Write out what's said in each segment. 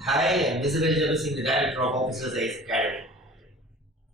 Hi, I'm Jebasingh, the Director of Officers IAS Academy.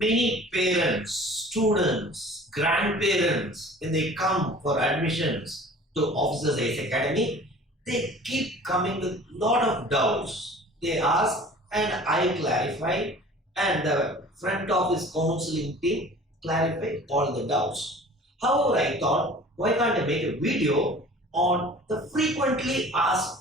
Many parents, students, grandparents, when they come for admissions to Officers IAS Academy, they keep coming with lot of doubts. They ask and I clarify, and the front office counseling team clarify all the doubts. However, I thought, why can't I make a video on the frequently asked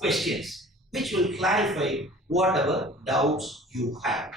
questions which will clarify whatever doubts you have.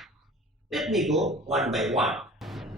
Let me go one by one.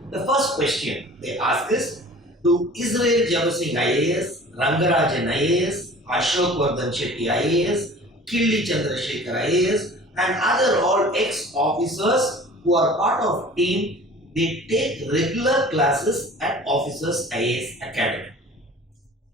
The first question they ask is, do Israel Jebasingh IAS, Rangarajan IAS, Ashok Vardhan Shetty IAS, Killi Chandrasekhar IAS and other all ex-officers who are part of team, they take regular classes at Officers IAS Academy?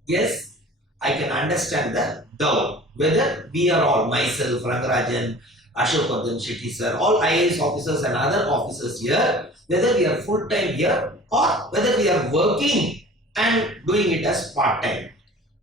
Yes, I can understand the doubt whether we are all, myself, Rangarajan, Ashok Vardhan Shetty sir, all IAS officers and other officers here, whether we are full-time here or whether we are working and doing it as part-time.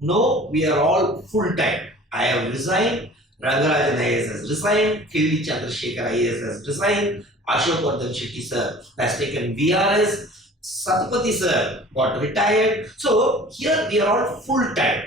No, we are all full-time. I have resigned, Rangarajan IAS has resigned, Killi Chandrasekhar IAS has resigned, Ashok Vardhan Shetty sir has taken VRS, Satapathy sir got retired. So here we are all full-time.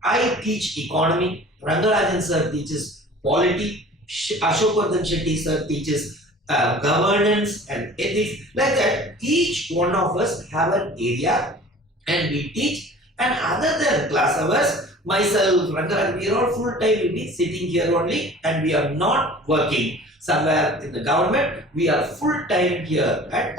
I teach economy, Rangarajan sir teaches polity, Ashok Vardhan Shetty sir teaches governance and ethics. Like that, each one of us have an area and we teach. And other than class hours, myself, Rangarajan, we are all full time. We be sitting here only, and we are not working somewhere in the government. We are full time here at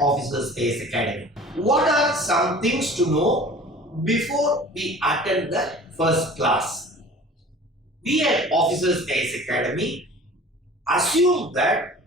Officers IAS Academy. What are some things to know before we attend the first class? We at Officers IAS Academy assume that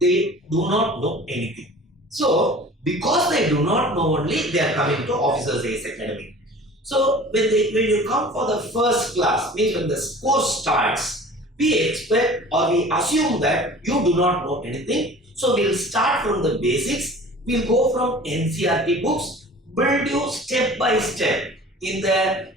they do not know anything. So, because they do not know only, they are coming to Officers IAS Academy. So, when you come for the first class, means when the course starts, we expect or we assume that you do not know anything. So, we will start from the basics. We will go from NCERT books, build you step by step in the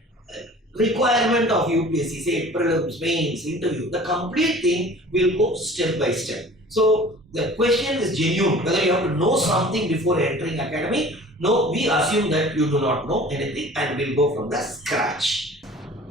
requirement of UPSC, say prelims, mains, interview, the complete thing will go step by step. So the question is genuine, whether you have to know something before entering academy. No, we assume that you do not know anything and we'll go from the scratch.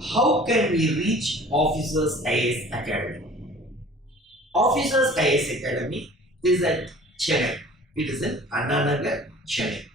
How can we reach Officers IAS Academy? Officers IAS Academy is at Chennai. It is in Anna Nagar, Chennai.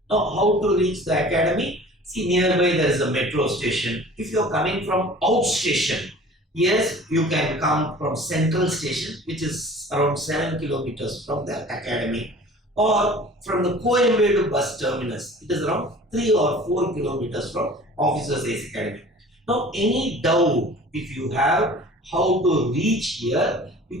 Now, how to reach the academy? See, nearby there is a metro station. If you are coming from outstation, yes, you can come from central station, which is around 7 kilometers from the academy, or from the Coimbatore bus terminus. It is around 3 or 4 kilometers from Officers IAS Academy. Now, any doubt if you have how to reach here, you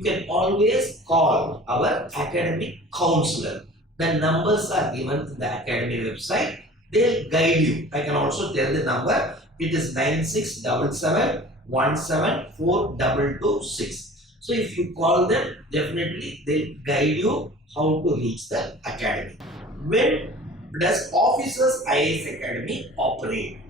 can always call our academic counselor. The numbers are given in the academy website. They'll guide you. I can also tell the number. It is 9677 1742226. So if you call them, definitely they'll guide you how to reach the academy. When does Officers IAS Academy operate?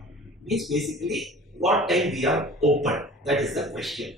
Means basically what time we are open. That is the question.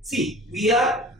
See, we are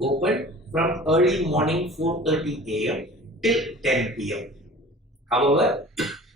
open from early morning 4:30 a.m. till 10 p.m. However,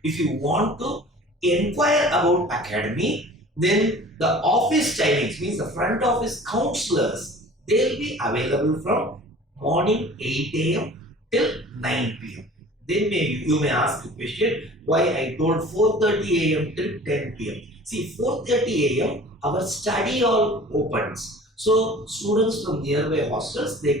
if you want to inquire about academy, then the office timings, means the front office counselors, they will be available from morning 8 a.m. till 9 p.m. Then you may ask the question, why I told 4:30 a.m. till 10 p.m. See, 4:30 a.m. our study hall opens. So students from nearby hostels, they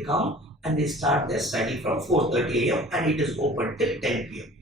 come and they start their study from 4:30 a.m. and it is open till 10 p.m.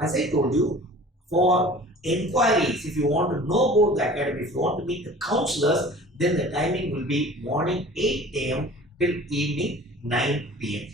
As I told you, for inquiries, if you want to know about the academy, if you want to meet the counselors, then the timing will be morning 8 a.m. till evening 9 p.m.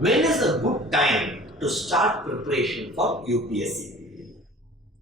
When is a good time to start preparation for UPSC?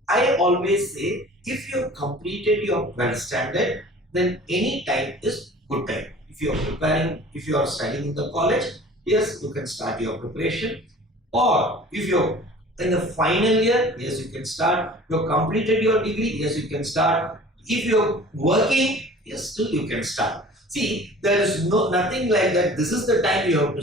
I always say, if you have completed your 12th standard, then any time is good time. If you are preparing, if you are studying in the college, yes, you can start your preparation. Or if you're in the final year, yes, you can start. You have completed your degree, yes, you can start. If you're working, yes, still you can start. See, there is nothing like that. This is the time you have to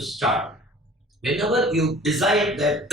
start. Whenever you decide that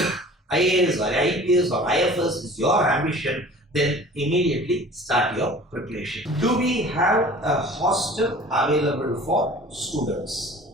IAS or IPS or IFS is your ambition, then immediately start your preparation. Do we have a hostel available for students?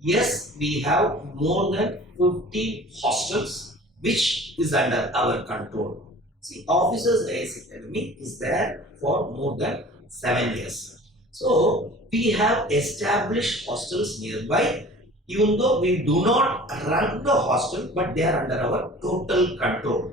Yes, we have more than 50 hostels which is under our control. See, Officers IAS Academy is there for more than 7 years. So, we have established hostels nearby, even though we do not run the hostel, but they are under our total control.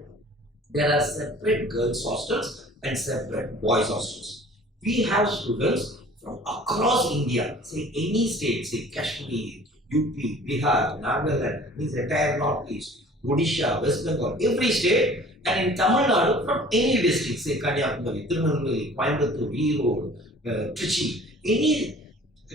There are separate girls' hostels and separate boys' hostels. We have students from across India, say any state, say Kashmir, UP, Bihar, Nagaland, means entire Northeast, Odisha, West Bengal, every state, and in Tamil Nadu from any district, say Kanyakumari, Tirunelveli, Coimbatore, Erode, Trichy, any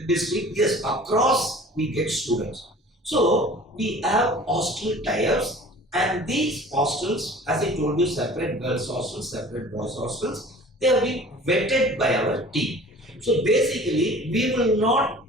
district, yes, across we get students. So we have hostel tie-ups, and these hostels, as I told you, separate girls hostels, separate boys hostels, they have been vetted by our team. So basically, we will not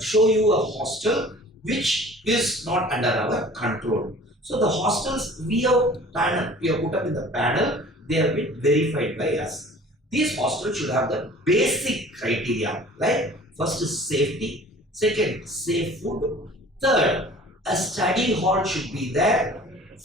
show you a hostel which is not under our control. So the hostels we have put up in the panel, they have been verified by us. These hostels should have the basic criteria, like first is safety, second, safe food, third, a study hall should be there,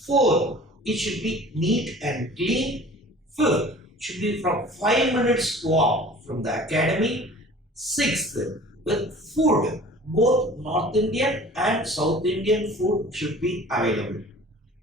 fourth, it should be neat and clean, fifth, should be from 5 minutes walk from the academy, sixth, with food, both North Indian and South Indian food should be available.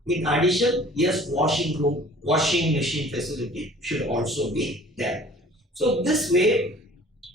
In addition, yes, washing machine facility should also be there. So this way,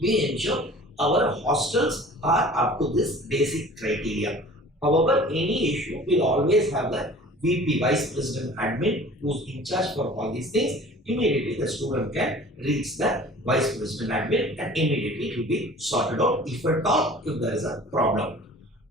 we ensure our hostels are up to this basic criteria. However, any issue will always have the VP, Vice President Admin, who's in charge for all these things. Immediately the student can reach the Vice President Admin and immediately it will be sorted out if at all, if there is a problem.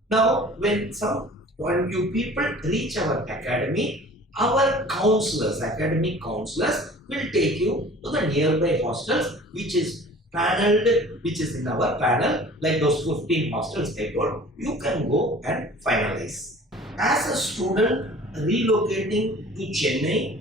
Now, when you people reach our academy, our counselors, academic counselors will take you to the nearby hostels which is paneled, which is in our panel, like those 15 hostels I told, you can go and finalize. As a student relocating to Chennai,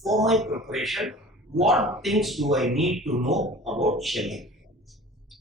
for my preparation, what things do I need to know about Chennai?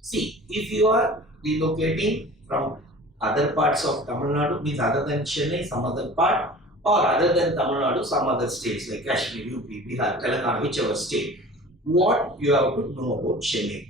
See, if you are relocating from other parts of Tamil Nadu, means other than Chennai, some other part, or other than Tamil Nadu, some other states like Kashmir, UP, Bihar, Telangana, whichever state, what you have to know about Chennai.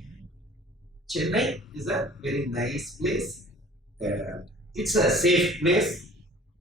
Chennai is a very nice place. It's a safe place.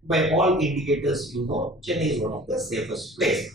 By all indicators, you know, Chennai is one of the safest places.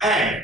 And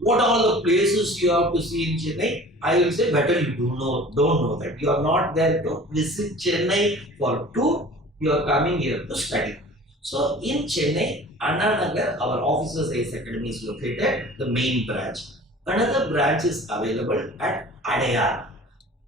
what are the places you have to see in Chennai? I will say better you don't know that. You are not there to visit Chennai for tour. You are coming here to study. So in Chennai, Anna Nagar, our Officers IAS Academy is located, the main branch. Another branch is available at Adayar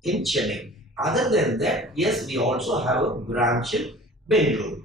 in Chennai. Other than that, yes, we also have a branch in Bengaluru.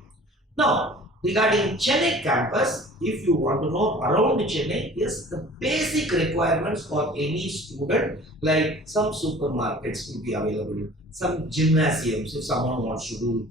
Now, regarding Chennai campus, if you want to know around Chennai, yes, the basic requirements for any student, like some supermarkets will be available, some gymnasiums, if someone wants to do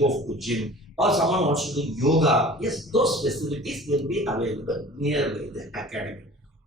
go to gym, or someone wants to do yoga, yes, those facilities will be available nearby the academy.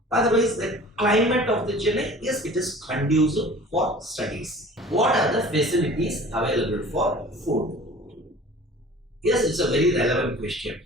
Otherwise, the climate of the Chennai, yes, it is conducive for studies. What are the facilities available for food? Yes, it's a very relevant question.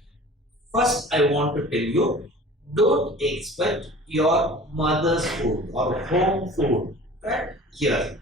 First, I want to tell you, don't expect your mother's food or home food right here.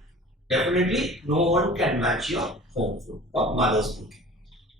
Definitely, no one can match your home food or mother's cooking.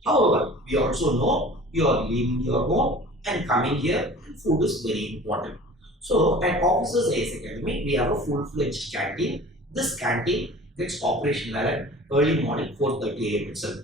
However, we also know you are leaving your home and coming here, and food is very important. So, at Officers IAS Academy, we have a full-fledged canteen. This canteen gets operational at early morning 4:30 a.m. itself.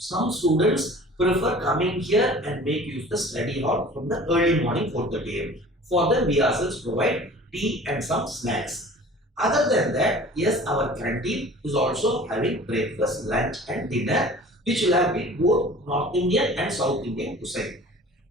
Some students prefer coming here and make use the study hall from the early morning 4:30 a.m. For them, we ourselves provide tea and some snacks. Other than that, yes, our canteen is also having breakfast, lunch and dinner, which will have been both North Indian and South Indian cuisine.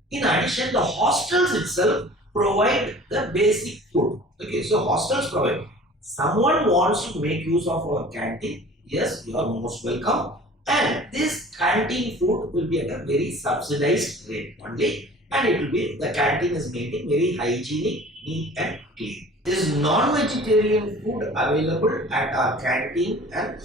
In addition, the hostels itself provide the basic food. Okay, so hostels provide someone wants to make use of our canteen, yes, you are most welcome. And this canteen food will be at a very subsidized rate only, and it will be, the canteen is maintained very hygienic, neat and clean. There is non-vegetarian food available at our canteen and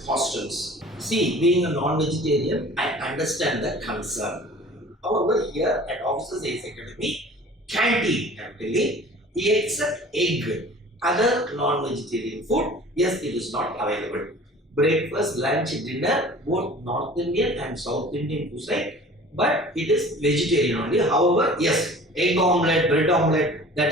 hostels. See, being a non-vegetarian, I understand the concern. However, here at Officers AS Academy, canteen, I'm telling, except egg, other non-vegetarian food, yes, it is not available. Breakfast, lunch, dinner, both North Indian and South Indian cuisine, but it is vegetarian only. However, yes, egg omelette, bread omelette, that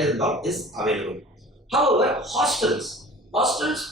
is not is available. However, hostels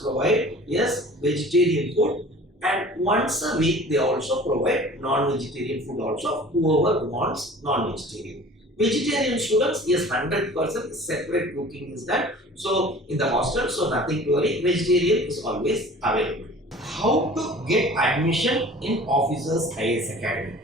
provide, yes, vegetarian food, and once a week they also provide non-vegetarian food also, whoever wants non-vegetarian. Vegetarian students, yes, 100% separate cooking is done. So in the hostel, so nothing to worry, vegetarian is always available. How to get admission in Officers IAS Academy?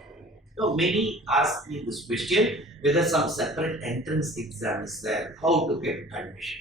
Now many ask me this question, whether some separate entrance exam is there, how to get admission.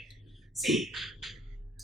See,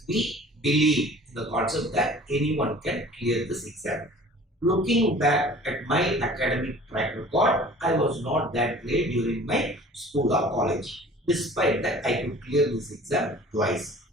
we believe in the concept that anyone can clear this exam. Looking back at my academic track record, I was not that great during my school or college. Despite that, I could clear this exam twice.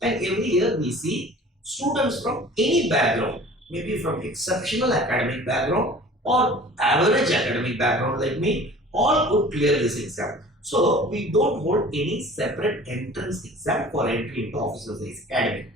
And every year we see students from any background, maybe from exceptional academic background or average academic background like me, all could clear this exam. So we don't hold any separate entrance exam for entry into Officers AS Academy.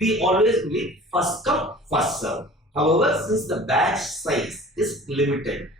We always believe first come, first serve. However, since the batch size is limited,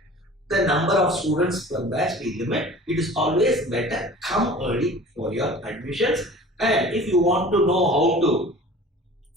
the number of students per batch we limit, it is always better come early for your admissions. And if you want to know how to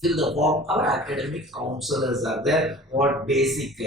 fill the form, our academic counsellors are there. What basic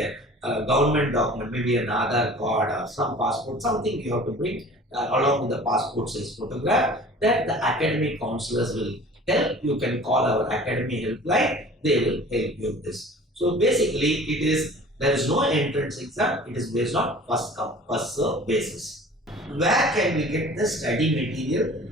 government document, maybe an Aadhaar card or some passport, something you have to bring along with the passport size photograph, that the academic counsellors will help. You can call our academy helpline, they will help you with this. So basically there is no entrance exam, it is based on first come, first serve basis. Where can we get the study material,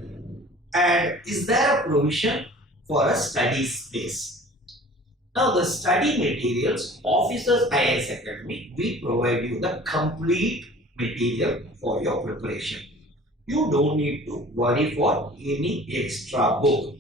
and is there a provision for a study space? Now the study materials, Officers IAS Academy, we provide you the complete material for your preparation. You don't need to worry for any extra book.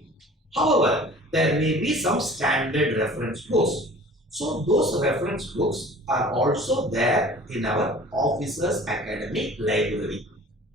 However, there may be some standard reference books. So those reference books are also there in our Officers Academy library.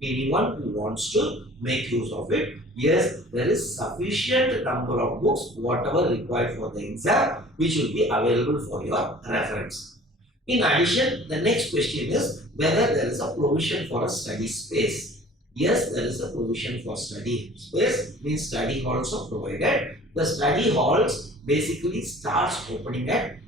Anyone who wants to make use of it, yes, there is sufficient number of books, whatever required for the exam, which will be available for your reference. In addition, the next question is whether there is a provision for a study space. Yes, there is a provision for study space, means study halls are provided. The study halls basically starts opening at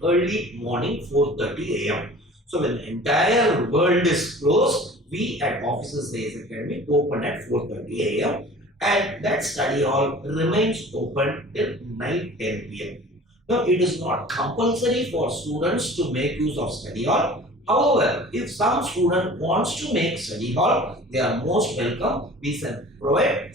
early morning 4:30 a.m. So when the entire world is closed, we at Officers AS Academy open at 4:30 a.m. and that study hall remains open till night 10 p.m. Now it is not compulsory for students to make use of study hall. However, if some student wants to make study hall, they are most welcome. We provide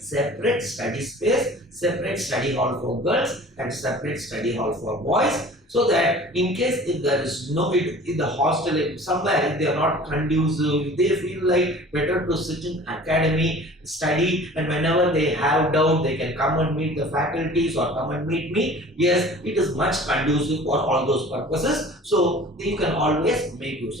separate study space, separate study hall for girls and separate study hall for boys, so that in case if there is no, in the hostel somewhere, if they are not conducive, they feel like better to sit in academy, study, and whenever they have doubt, they can come and meet the faculties or come and meet me. Yes, it is much conducive for all those purposes. So you can always make use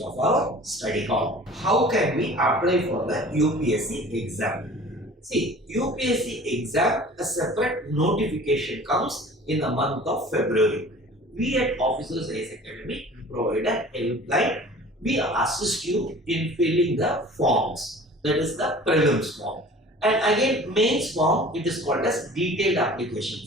of our study hall. How can we apply for the UPSC exam? See, UPSC exam, a separate notification comes in the month of February. We at Officers AS Academy provide a helpline. We assist you in filling the forms. That is the prelims form. And again, mains form, it is called as detailed application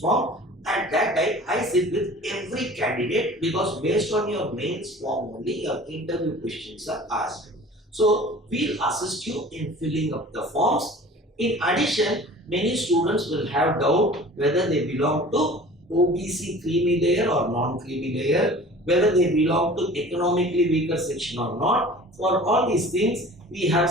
form. At that time, I sit with every candidate, because based on your mains form only, your interview questions are asked. So we'll assist you in filling up the forms. In addition, many students will have doubt whether they belong to OBC creamy layer or non-creamy layer, whether they belong to economically weaker section or not. For all these things, we have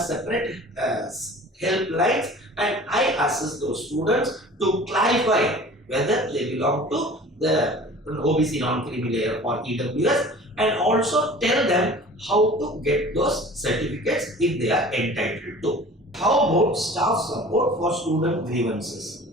separate helplines, and I assist those students to clarify whether they belong to the OBC non-creamy layer or EWS, and also tell them how to get those certificates if they are entitled to. How about staff support for student grievances?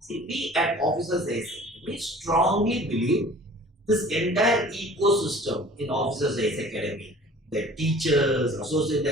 See, we at Officers AS, we strongly believe this entire ecosystem in Officers AS Academy, the teachers, associate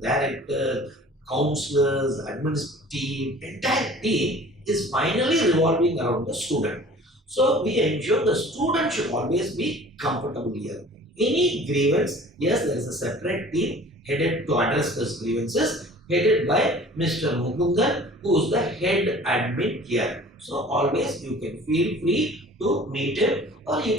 directors, counselors, administrative team, entire team is finally revolving around the student. So we ensure the student should always be comfortable here. Any grievance, yes, there is a separate team headed to address those grievances, headed by Mr. Mukundan, who is the head admin here. So always you can feel free to meet him, or you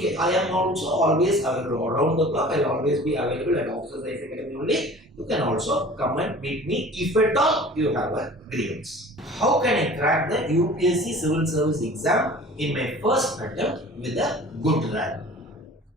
can. I am also always available around the clock. I will always be available at Officers AS Academy only. You can also come and meet me if at all you have a grievance. How can I crack the UPSC Civil Service exam in my first attempt with a good rank?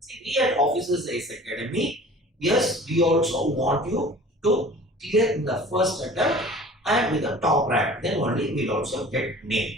See, we at Officers AS Academy, yes, we also want you to clear in the first attempt and with the top rank. Then only we will also get named.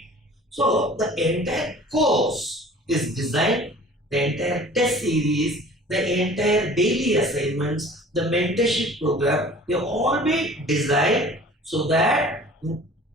So the entire course is designed, the entire test series, the entire daily assignments, the mentorship program, they all be designed so that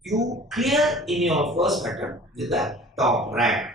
you clear in your first attempt with the top rank.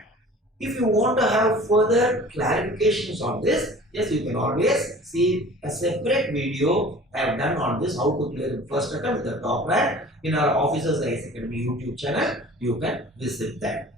If you want to have further clarifications on this, yes, you can always see a separate video I have done on this, how to clear in first attempt with the top rank in our Officers AS Academy YouTube channel. You can visit that.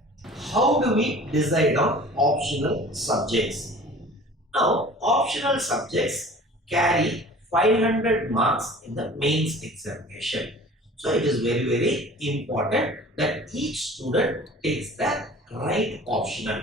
How do we decide on optional subjects? Now, optional subjects carry 500 marks in the mains examination. So it is very, very important that each student takes the right optional.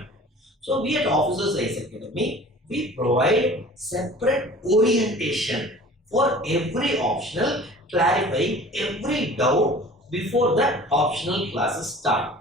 So we at Officers AS Academy, we provide separate orientation for every optional, clarifying every doubt before the optional classes start.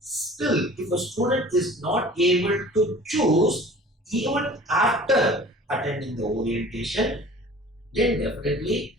Still, if a student is not able to choose even after attending the orientation, then definitely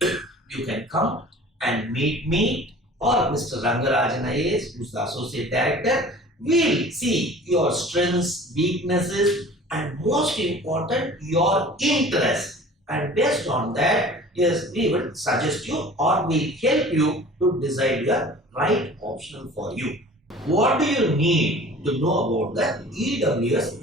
you can come and meet me or Mr. Rangarajan IAS, who is the Associate Director. We'll see your strengths, weaknesses, and most important, your interest. And based on that, yes, we will suggest you or we'll help you to decide your right optional for you. What do you need to know about the EWS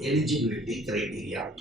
eligibility criteria?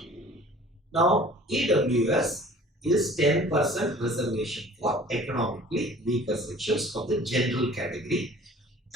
Now, EWS is 10% reservation for economically weaker sections of the general category.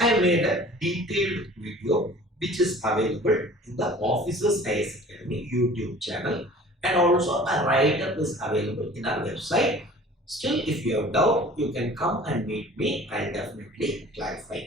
I made a detailed video which is available in the Officers AS Academy YouTube channel, and also a write-up is available in our website. Still, if you have doubt, you can come and meet me. I'll definitely clarify.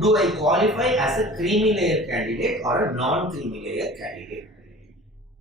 Do I qualify as a creamy layer candidate or a non-creamy layer candidate?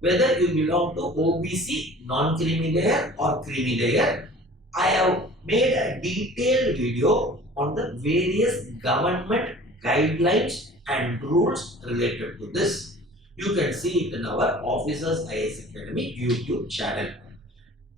Whether you belong to OBC, non-creamy layer or creamy layer, I have made a detailed video on the various government guidelines and rules related to this. You can see it in our Officers AS Academy YouTube channel.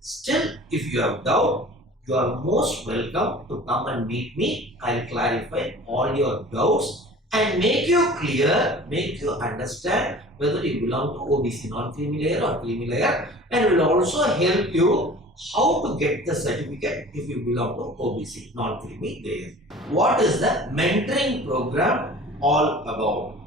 Still, if you have doubt, you are most welcome to come and meet me. I'll clarify all your doubts and make you clear, make you understand whether you belong to OBC non-creamy layer or creamy layer, and will also help you how to get the certificate if you belong to OBC non-creamy layer. What is the mentoring program all about?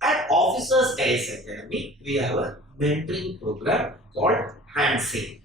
At Officers AS Academy, we have a mentoring program called Handshake.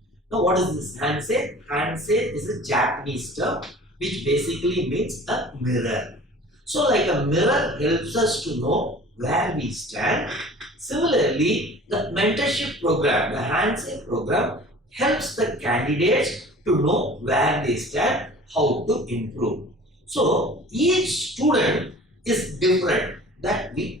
Now, what is this handshake? Handshake is a Japanese term which basically means a mirror. So, like a mirror helps us to know where we stand. Similarly, the mentorship program, the handshake program, helps the candidates to know where they stand, how to improve. So, each student is different, that we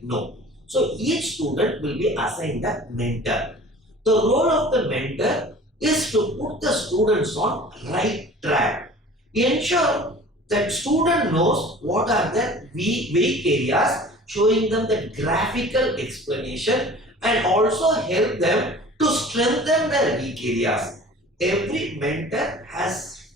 know. So, each student will be assigned a mentor. The role of the mentor is to put the students on right track. Ensure that student knows what are the weak areas, showing them the graphical explanation, and also help them to strengthen their weak areas. Every mentor has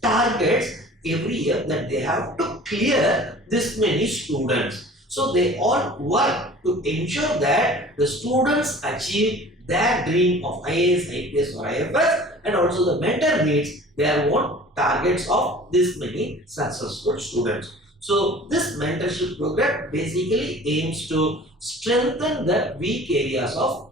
targets every year that they have to clear this many students. So they all work to ensure that the students achieve their dream of IAS, IPS or IFS, and also the mentor meets their own targets of this many successful students. So this mentorship program basically aims to strengthen the weak areas of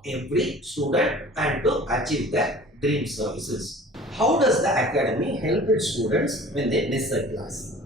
every student and to achieve their dream services. How does the academy help its students when they miss a class?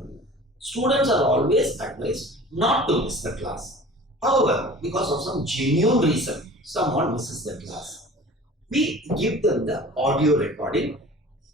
Students are always advised not to miss the class. However, because of some genuine reason, someone misses the class, we give them the audio recording.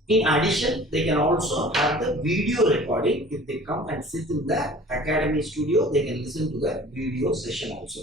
In addition, they can also have the video recording. If they come and sit in the academy studio, they can listen to the video session also.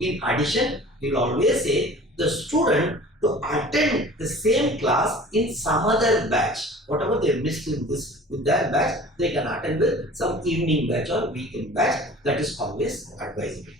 In addition, we will always say the student to attend the same class in some other batch. Whatever they missed in this with that batch, they can attend with some evening batch or weekend batch. That is always advisable.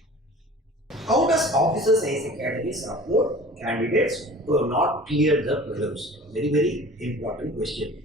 How does Officers AS Academy support candidates who have not cleared the prelims? Very important question.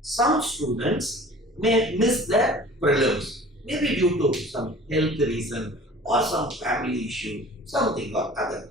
Some students may miss their prelims, maybe due to some health reason or some family issue, something or other.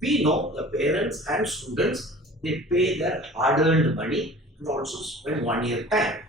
We know the parents and students, they pay their hard-earned money and also spend 1 year time.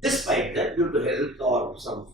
Despite that, due to health or some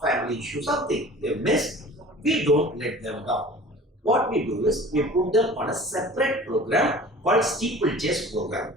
family issue, something they missed, we don't let them down. What we do is we put them on a separate program called steeplechase program.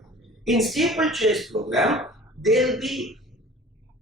In steeplechase program, they'll be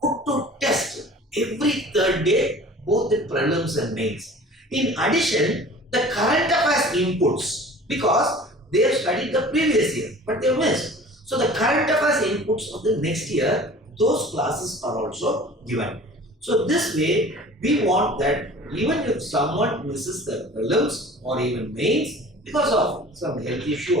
put to test every third day, both the prelims and mains. In addition, the current affairs inputs, because they have studied the previous year, but they missed. So the current affairs inputs of the next year, those classes are also given. So this way, we want that even if someone misses the prelims or even mains because of some health issue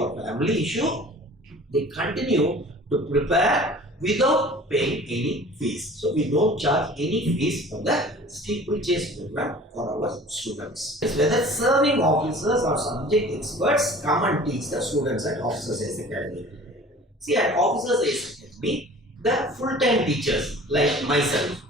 or family issue, they continue to prepare without paying any fees. So we don't charge any fees for the steeplechase program for our students. Whether serving officers or subject experts come and teach the students at Officers AS Academy. See, at Officers AS Academy, the full-time teachers like myself,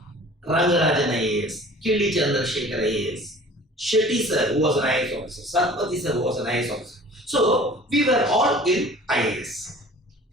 Rangarajan IAS, Killi Chandrasekhar IAS, Shetty sir who was an IAS officer, Satpathy sir who was an IAS officer. So we were all in IAS.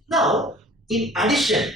Now, in addition,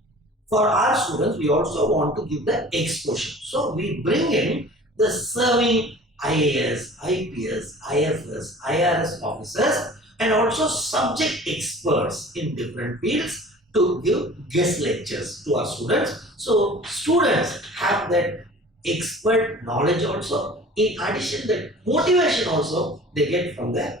for our students, we also want to give the exposure. So we bring in the serving IAS, IPS, IFS, IRS officers and also subject experts in different fields to give guest lectures to our students. So students have that expert knowledge also. In addition, that motivation also they get from the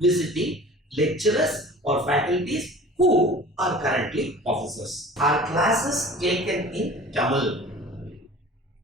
visiting lecturers or faculties who are currently officers. Are classes taken in Tamil?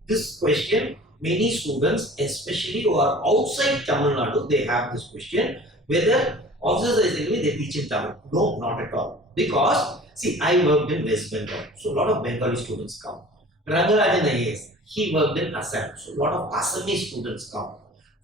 This question, many students, especially who are outside Tamil Nadu, they have this question, whether officers basically they teach in Tamil. No, not at all. Because, see, I worked in West Bengal, so a lot of Bengali students come. Rangarajan IAS, he worked in Assam, so a lot of Assamese students come.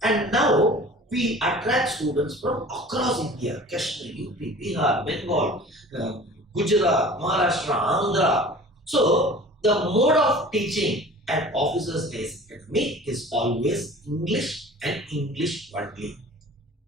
And now, we attract students from across India, Kashmir, UP, Bihar, Bengal, Gujarat, Maharashtra, Andhra. So, the mode of teaching at Officers AS Academy is always English and English only.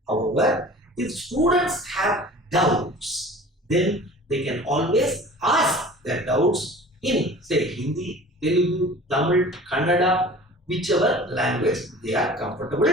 However, if students have doubts, then they can always ask their doubts in, say, Hindi, Telugu, Tamil, Kannada, whichever language they are comfortable.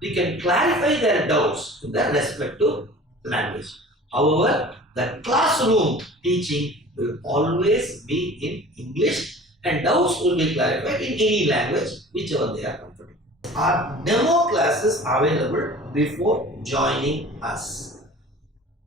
We can clarify their doubts in their respective language. However, the classroom teaching will always be in English and doubts will be clarified in any language, whichever they are comfortable. Are demo classes available before joining us?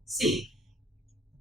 See,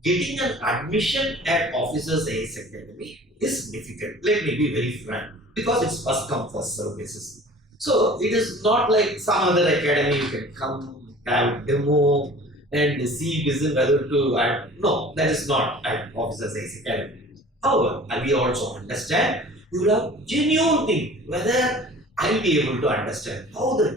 getting an admission at Officers AS Academy is difficult. Let me be very frank, because it's first come, first serve basis. So it is not like some other academy you can come, have demo and see whether to add. No, that is not at Officers AS Academy. However, we also understand you will have genuine thing whether I will be able to understand how the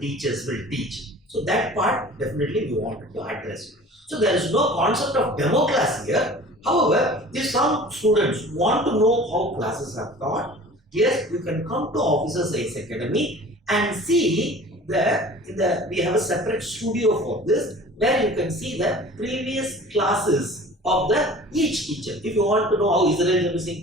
teachers will teach. So that part definitely we wanted to address. So there is no concept of demo class here. However, if some students want to know how classes are taught, yes, you can come to Officers AS Academy and see we have a separate studio for this, where you can see the previous classes of each teacher. If you want to know how Israel Jebasingh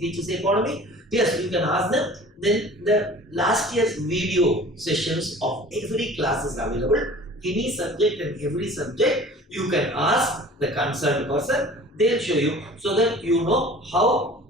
teaches economy, yes, you can ask them. Then the last year's video sessions of every class is available. Any subject and every subject you can ask the concerned person. They'll show you, so that you know how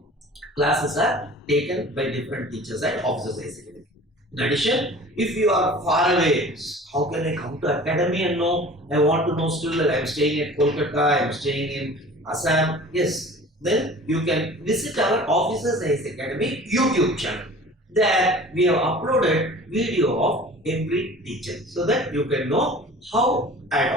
classes are taken by different teachers at officers Academy. In addition, if you are far away, how can I come to academy and know? I want to know still that I am staying at Kolkata, I am staying in Assam. Yes, then you can visit our Officers Academy YouTube channel. There we have uploaded video of every teacher, so that you can know how at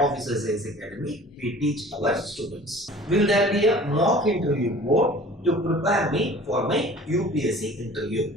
Officers Academy we teach our students. Will there be a mock interview board to prepare me for my UPSC interview?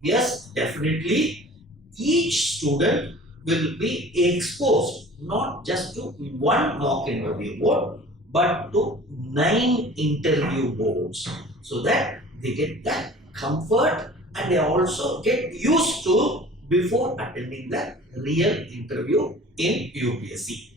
Yes, definitely. Each student will be exposed not just to one mock interview board, but to 9 interview boards, so that they get that comfort and they also get used to before attending the real interview in UPSC.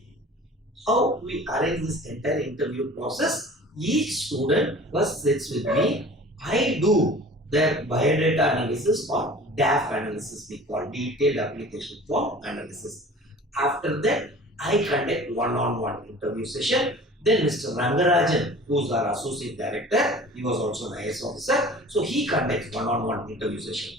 How we arrange this entire interview process? Each student first sits with me. I do their biodata analysis or DAF analysis, we call detailed application form analysis. After that, I conduct one-on-one interview session. Then Mr. Rangarajan, who is our associate director, he was also an IAS officer, so he conducts one-on-one interview session.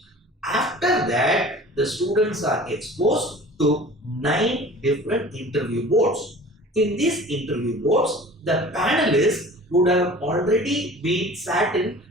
After that, the students are exposed to 9 different interview boards. In these interview boards, the panelists would have already been sat in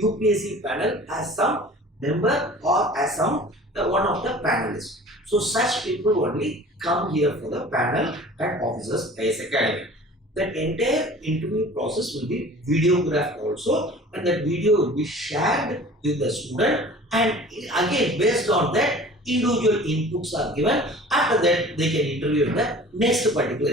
UPSC panel as some member or as one of the panelists. So such people only come here for the panel at Officers Academy. That entire interview process will be videographed also, and that video will be shared with the student, and again based on that individual inputs are given. After that they can interview in the next particular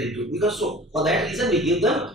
interview, because so for that reason we give them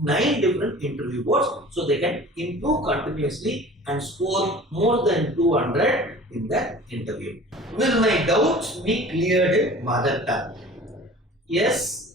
9 different interview boards, so they can improve continuously and score more than 200 in that interview. Will my doubts be cleared in mother tongue? Yes.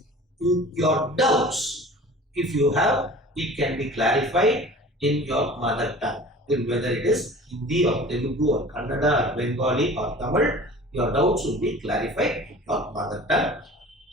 Your doubts, if you have, it can be clarified in your mother tongue. Whether it is Hindi or Telugu or Kannada or Bengali or Tamil, your doubts will be clarified in your mother tongue.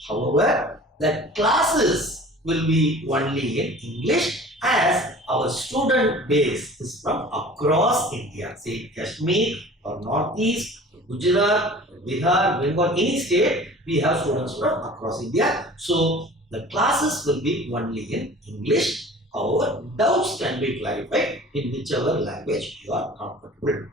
However, the classes will be only in English, as our student base is from across India, say Kashmir or Northeast, Gujarat, Bihar, Bengal, any state, we have students from across India. So the classes will be only in English. However, doubts can be clarified in whichever language you are comfortable.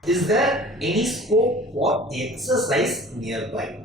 Is there any scope for exercise nearby?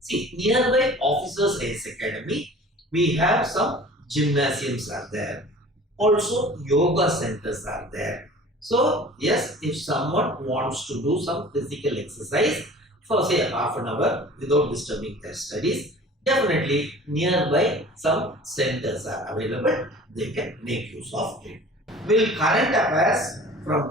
See, nearby Officers Academy, we have some gymnasiums are there. Also, yoga centers are there. So, yes, if someone wants to do some physical exercise for say half an hour without disturbing their studies, definitely nearby some centers are available. They can make use of it. Will current affairs from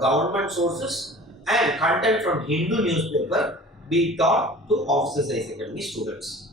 government sources and content from Hindu newspaper be taught to Officers Academy students?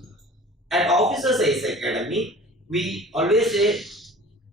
At Officers Academy, we always say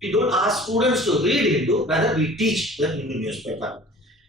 we don't ask students to read Hindu, rather we teach the Hindu newspaper.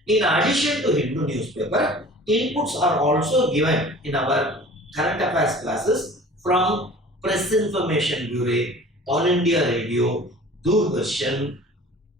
In addition to Hindu newspaper, inputs are also given in our current affairs classes from Press Information Bureau, All India Radio, Doordarshan,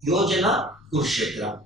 Yojana Kurshetra.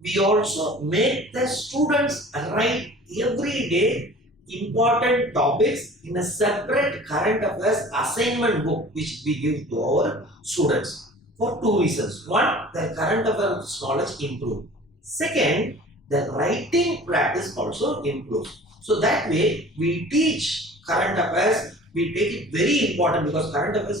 We also make the students write every day important topics in a separate current affairs assignment book, which we give to our students for 2 reasons. One, their current affairs knowledge improves. Second, the writing practice also improves. So that way we teach current affairs. We take it very important because current affairs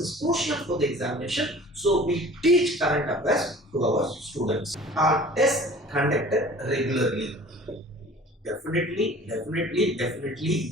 is crucial for the examination. So we teach current affairs to our students. Are tests conducted regularly? Definitely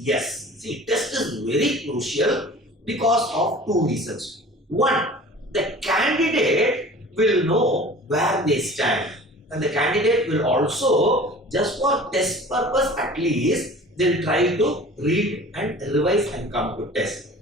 yes. See, test is very crucial because of 2 reasons. One, the candidate will know where they stand, and the candidate will also, just for test purpose at least, they'll try to read and revise and come to test.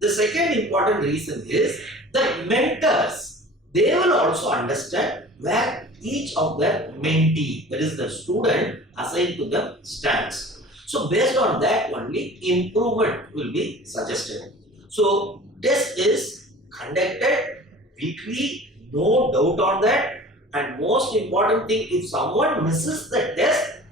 The second important reason is that mentors, they will also understand where each of their mentee, that is the student assigned to them, stands. So based on that only improvement will be suggested. So test is conducted weekly, no doubt on that. And most important thing, if someone misses the test,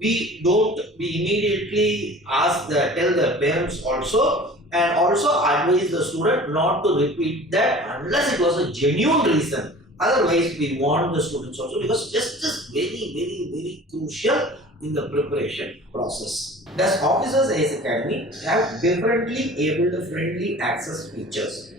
we immediately tell the parents also, and also advise the student not to repeat that unless it was a genuine reason. Otherwise, we warn the students also, because test is very crucial in the preparation process. Does Officers IAS Academy have differently abled friendly access features?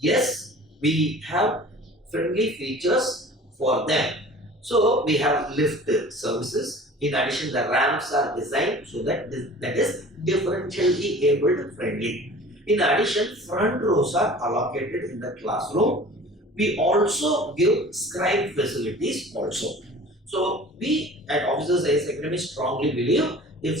Yes, we have friendly features for them. So we have lift services. In addition, the ramps are designed so that is differentially abled friendly. In addition, front rows are allocated in the classroom. We also give scribe facilities also. So we at Officers IAS Academy strongly believe, if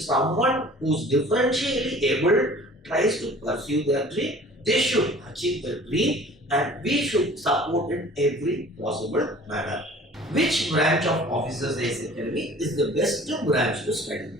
someone who's differentially able tries to pursue their dream, they should achieve their dream, and we should support in every possible manner. Which branch of Officers IAS Academy is the best branch to study?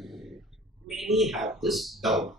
Many have this doubt.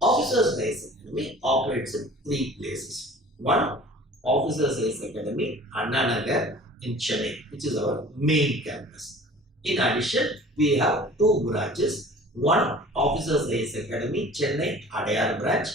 Officers IAS Academy operates in 3 places. One, Officers IAS Academy, Anna Nagar in Chennai, which is our main campus. In addition, we have 2 branches. One, Officers IAS Academy, Chennai, Adayar branch.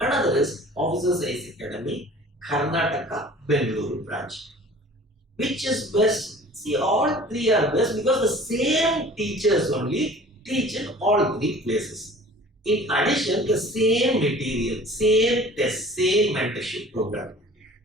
Another is Officers IAS Academy, Karnataka, Bengaluru branch. Which is best? See, all 3 are best because the same teachers only teach in all 3 places. In addition, the same material, same test, same mentorship program.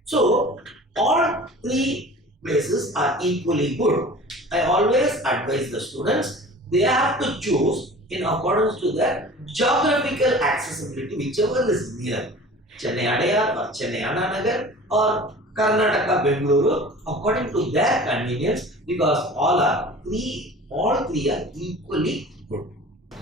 So, all 3 places are equally good. I always advise the students, they have to choose in accordance to their geographical accessibility, whichever is near. Chennai Adayar or Chennai Anna Nagar or Karnataka Bengaluru, according to their convenience, because all 3 are equally good.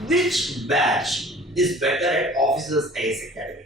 Which batch is better at Officers IAS Academy?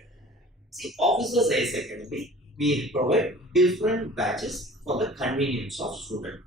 See, Officers IAS Academy, we provide different batches for the convenience of student.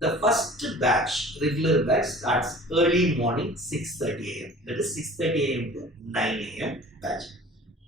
The first batch, regular batch, starts early morning 6:30 am. That is 6:30 am to 9 am batch.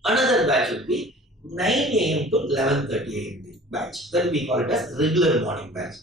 Another batch will be 9 am to 11:30 am batch. That we call it as regular morning batch.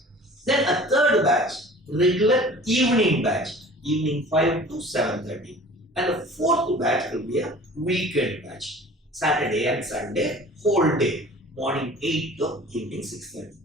Then a third batch, regular evening batch, evening 5 to 7:30. And the fourth batch will be a weekend batch, Saturday and Sunday, whole day, morning 8 to evening 6:30.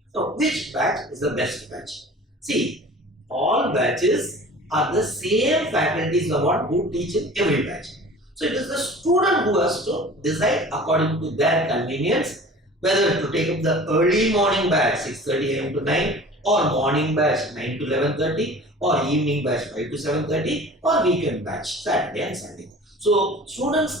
So, which batch is the best batch? See, all batches are the same faculties who teach in every batch. So, it is the student who has to decide according to their convenience whether to take up the early morning batch 6:30 am to 9, or morning batch 9 to 11:30, or evening batch 5 to 7:30, or weekend batch Saturday and Sunday. So, students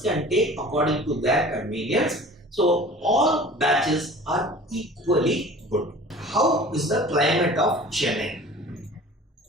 can take according to their convenience. So, all batches are equally good. How is the climate of Chennai?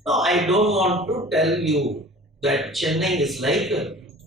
Now, I don't want to tell you that Chennai is like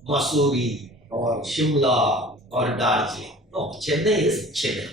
Mussoorie or Shimla or Darjeeling. No, Chennai is Chennai.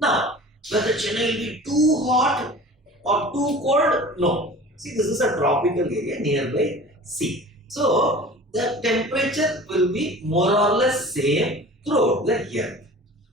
Now, whether Chennai will be too hot or too cold? No. See, this is a tropical area nearby sea. So, the temperature will be more or less same throughout the year.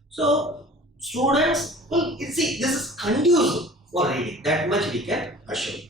So, students will see this is conducive for reading. That much we can assure.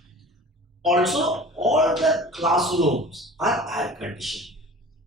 Also, all the classrooms are air conditioned.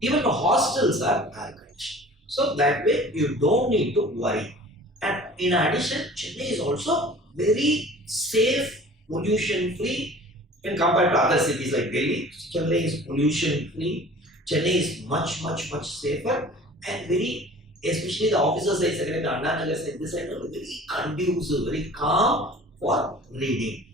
Even the hostels are air conditioned. So that way you don't need to worry. And in addition, Chennai is also very safe, pollution free when compared to other cities like Delhi. Chennai is pollution free. Chennai is much safer and very, especially the Officers IAS Academy, Anna Nagar side, this side are very conducive, very calm for reading.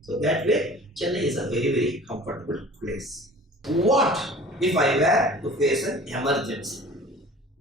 So that way, Chennai is a very comfortable place. What if I were to face an emergency?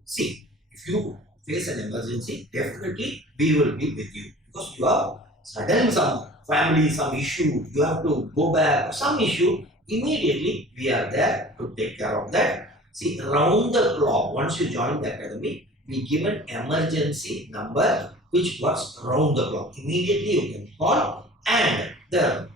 See, if you face an emergency, definitely we will be with you, because you have sudden some family, some issue, you have to go back, some issue, immediately we are there to take care of that. See, round the clock, once you join the academy, we give an emergency number which works round the clock. Immediately you can call, and the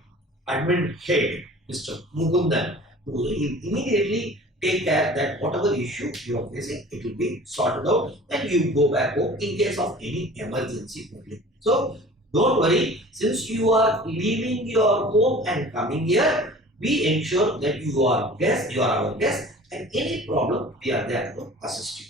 admin head, Mr. Mukundan, will immediately take care that whatever issue you are facing, it will be sorted out and you go back home in case of any emergency only. So don't worry, since you are leaving your home and coming here, we ensure that you are our guest, and any problem we are there to assist you.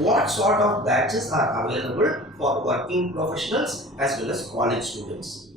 What sort of batches are available for working professionals as well as college students?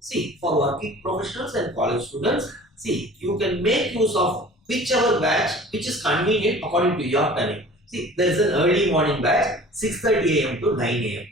See, for working professionals and college students, see, you can make use of whichever batch which is convenient according to your timing. See, there is an early morning batch, 6:30 a.m. to 9 a.m.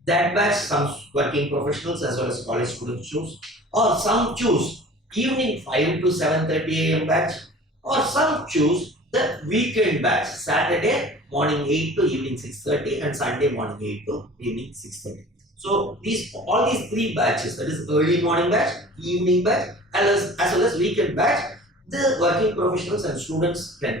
That batch some working professionals as well as college students choose, or some choose evening 5 to 7:30 a.m. batch, or some choose the weekend batch, Saturday morning 8 to evening 6:30 and Sunday morning 8 to evening 6:30. So all these three batches, that is early morning batch, evening batch, as well as weekend batch, the working professionals and students can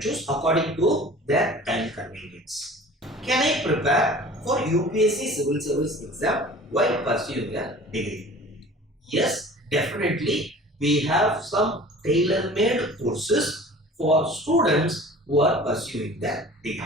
choose according to their time convenience. Can I prepare for UPSC Civil Service exam while pursuing a degree? Yes, definitely. We have some tailor-made courses for students who are pursuing their degree.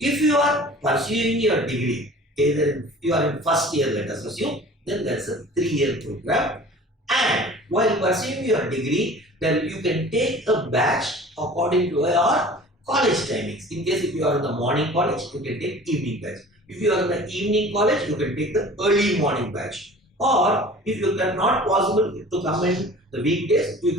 If you are pursuing your degree, either you are in first year, let us assume, then there is a 3-year program, and while pursuing your degree, then you can take a batch according to your college timings. In case if you are in the morning college, you can take evening batch. If you are in the evening college, you can take the early morning batch. Or if you cannot possible to come in the weekdays, you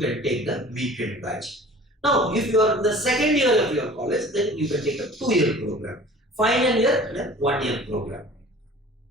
can take the weekend batch. Now, if you are in the second year of your college, then you can take a 2-year program. Final year, then 1-year program.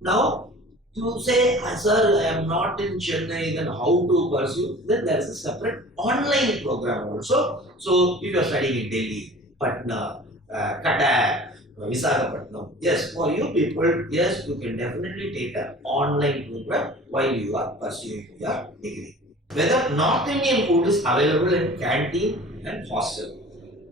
Now, you say, sir, I am not in Chennai, then how to pursue? Then there is a separate online program also. So, if you are studying in Delhi, Patna, Cuttack, Visakhapatnam, yes, for you people, yes, you can definitely take an online program while you are pursuing your degree. Whether North Indian food is available in canteen and hostel?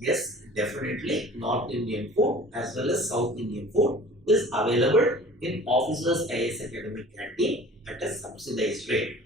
Yes, definitely North Indian food as well as South Indian food is available in Officers IAS Academic Canteen at a subsidized rate.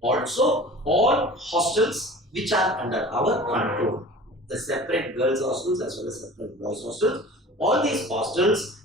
Also, all hostels which are under our control, the separate girls hostels as well as separate boys hostels, all these hostels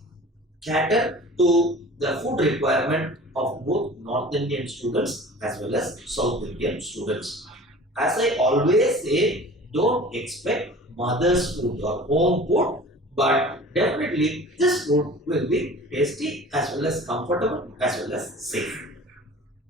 cater to the food requirement of both North Indian students as well as South Indian students. As I always say, don't expect mother's food or home food, but definitely this food will be tasty as well as comfortable as well as safe.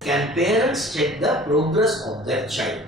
Can parents check the progress of their child?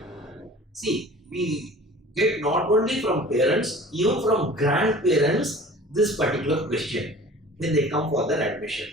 See, we get not only from parents, even from grandparents this particular question when they come for their admission.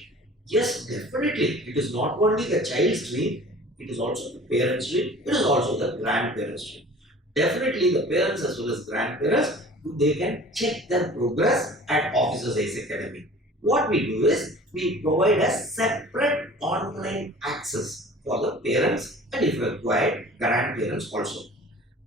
Yes, definitely, it is not only the child's dream, it is also the parents' dream, it is also the grandparents' dream. Definitely the parents as well as grandparents, they can check their progress at Officers IAS Academy. What we do is, we provide a separate online access for the parents and if required, grandparents also.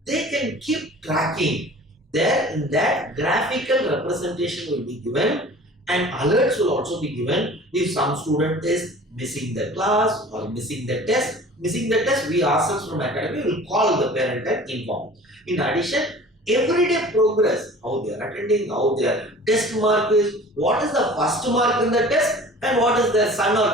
They can keep tracking. There in that graphical representation will be given and alerts will also be given if some student is missing the class or missing the test. Missing the test, we ourselves from academy will call the parent and inform. In addition, everyday progress, how they are attending, how their test mark is, what is the first mark in the test and what is their son or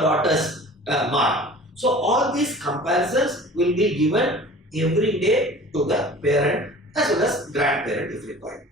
daughter's mark. So all these comparisons will be given every day to the parent as well as grandparent if required.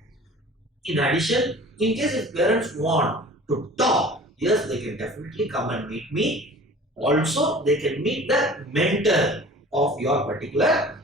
In addition, in case if parents want to talk, yes, they can definitely come and meet me. Also, they can meet the mentor of your particular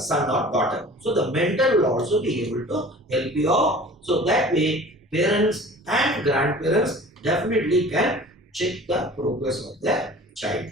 son or daughter. So the mentor will also be able to help you out. So that way, parents and grandparents definitely can check the progress of their child.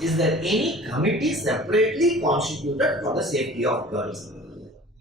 Is there any committee separately constituted for the safety of girls?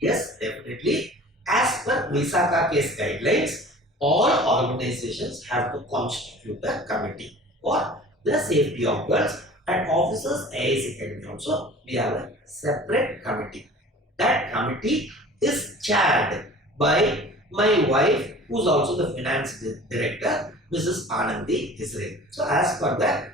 Yes, definitely. As per Visakha case guidelines, all organizations have to constitute a committee for the safety of girls. At Officers IAS Academy also, we have a separate committee. That committee is chaired by My wife, who's also the finance director, Mrs. Anandi Israel. So as per the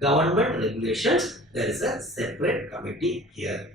government regulations, there is a separate committee here.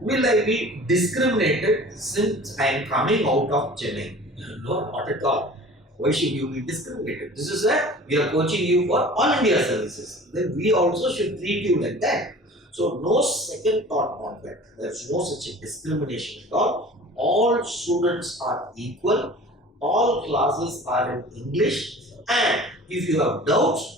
Will I be discriminated since I am coming out of Chennai? No, not at all. Why should you be discriminated? This is we are coaching you for all India services. Then we also should treat you like that. So no second thought on that. There is no such a discrimination at all. All students are equal. All classes are in English. And if you have doubts,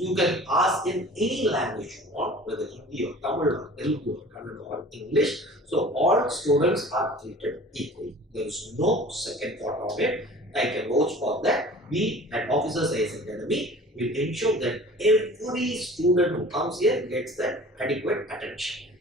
you can ask in any language you want, whether Hindi or Tamil or Telugu or Kannada or English. So all students are treated equally. There is no second thought on it. I can vouch for that. We at Officers IAS Academy will ensure that every student who comes here gets the adequate attention.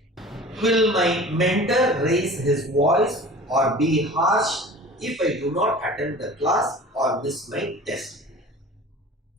Will my mentor raise his voice or be harsh if I do not attend the class or miss my test?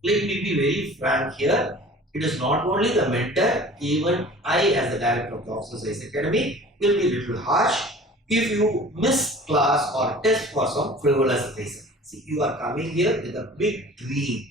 Let me be very frank here. It is not only the mentor, even I as the director of the Officers IAS Academy will be a little harsh if you miss class or test for some frivolous reason. See, you are coming here with a big dream.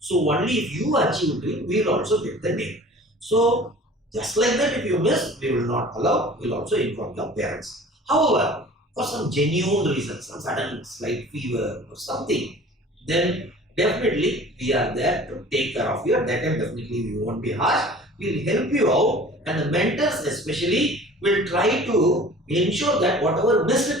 So only if you achieve dream, we will also get the name. So just like that, if you miss, we will not allow, we will also inform your parents. However, for some genuine reason, some sudden slight fever or something, then definitely we are there to take care of you. At that time, definitely we won't be harsh. We will help you out, and the mentors especially will try to ensure that whatever missed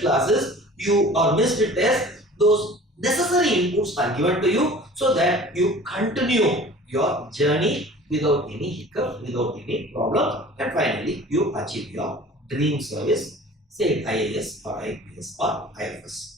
classes you or missed test, those necessary inputs are given to you so that you continue your journey without any hiccup, without any problem, and finally you achieve your dream service, say it IAS or IPS or IFS.